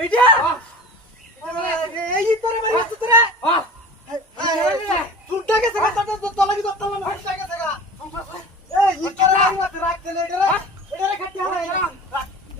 এইটা এই তোরে মারি মারছ তোরে চুলটা গেছে তো লাগি তো না হইছে গেছে গা এই ই তোরে মারি মারছ রাখতে লে এটা খাটি হালাই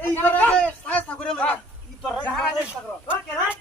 এই তোরে সাহস করে লই ই তোরে হালাই সাগর ওকে রাখ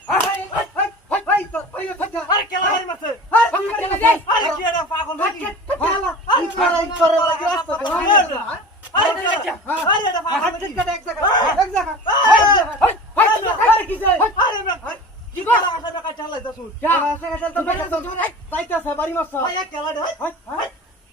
ভাই তো ভাই ফাটা আরে কেলা মারি মারছ আরে কি এটা পাগল নাকি ই তোরে লাগি রাস্তা আরে এটা পাগল নাকি এক জায়গা আরে কি যায় আরে কি করা আছে না কাটা হালাই দছু আছে কাটা তো তাইতাছে বাড়ি মারছ ভাই এক কেলা দে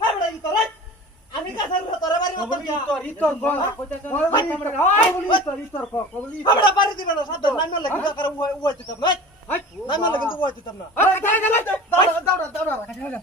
হাই বড় ই তোরে আমি কাছে তোরে বাড়ি মারছ ইতর বল ইতর কবলি আমরা বাড়ি দিবা না সাদ নাম লাগি করে উই দিতাম না নাম লাগি কিন্তু উই দিতাম না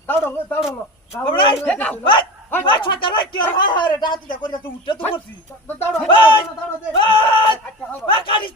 দাউড়া ছোট ভাই কি আরে ডাটিটা করিয়া তুই উঠতে তো করছিস দাউড়া দে কাটিস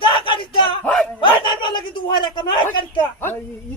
দা ভাই নাম লাগি তুই উই রাখতাম না কাটিস দা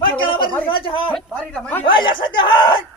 ভাই কেলা বাড়ি রাজা বাড়িটা মাই ভাই এসে দে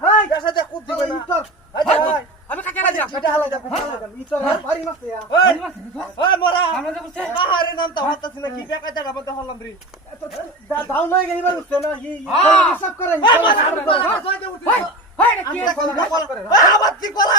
হাই এসে দে খুব দিবে ইতর আমি কাকে লাগা এটা হালা দা ইতর বাড়ি মারছে ওই মোরা আমরা তো বলছে আরে নাম তো হতাছ না কি বেকা জায়গা মধ্যে হলাম রে দাও নয় গেলি বার উঠছে না সব করে কি আবাতি কোলা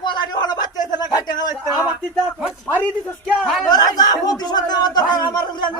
কোলা নি হলো বাচ্চা আছে না কাটে হালাইছে আবাতি তা মারি দিছস কে মোরা যা বুদ্ধি সত্য মত আমার উড়ান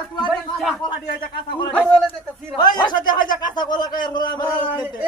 কোলা দি এটা কাঁচা কোলা বলে দেখতেছি ওই সাথে হাজা কাঁচা কোলা কায় মোরা আমার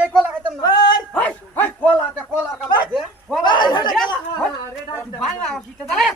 এই কোলা খাইতাম না হাই কোলা তে কোলা কাম দে কোলা ভাঙা আসিতে দাঁড়া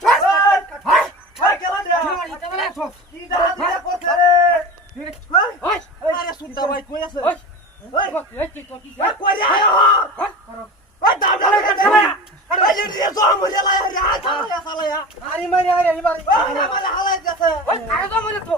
হাই কেলা দে দাঁড়া কি দাঁড়া করতে রে আরে সুন্দর ভাই কই আছে ওই কই রে আয় ওই দাও দাও কাটে আরে এই যে তো আমলে লাই রে সালায়া আরে মারি আরে মারি আমারে হালাই যাচ্ছে ওই আরে তো মরে তো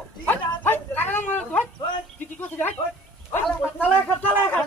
হাই আরে তো মরে তো কি কি কইছিস হাই চালা